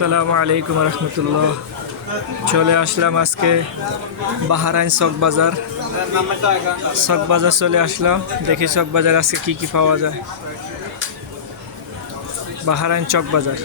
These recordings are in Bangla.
আসসালামু আলাইকুম রহমতুল্লাহ। চলে আসলাম আজকে বাহারাইন চক বাজার। চক বাজার চলে আসলাম, দেখি চক বাজার আজকে কি কি পাওয়া যায়। বাহারাইন চক বাজার,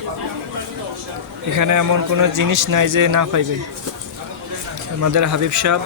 এখানে এমন কোনো জিনিস নাই যে না পাইবে। আমাদের হাবিব সাহেব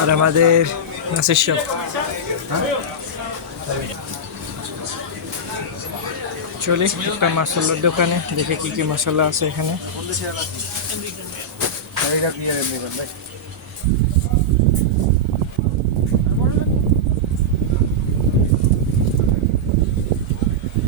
আর আমাদের নাসির সাহেব। চলি একটা মশলার দোকানে, দেখে কি কি মশলা আছে এখানে।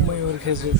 ময়ূর খেজুর,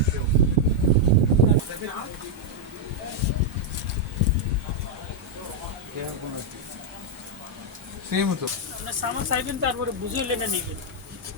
সামান চাইবেন, তারপরে বুঝে লেনে নিবেন।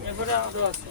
এরপরে আরো আছে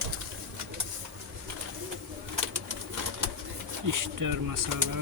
স্টার মশলা,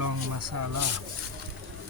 লং মশলা,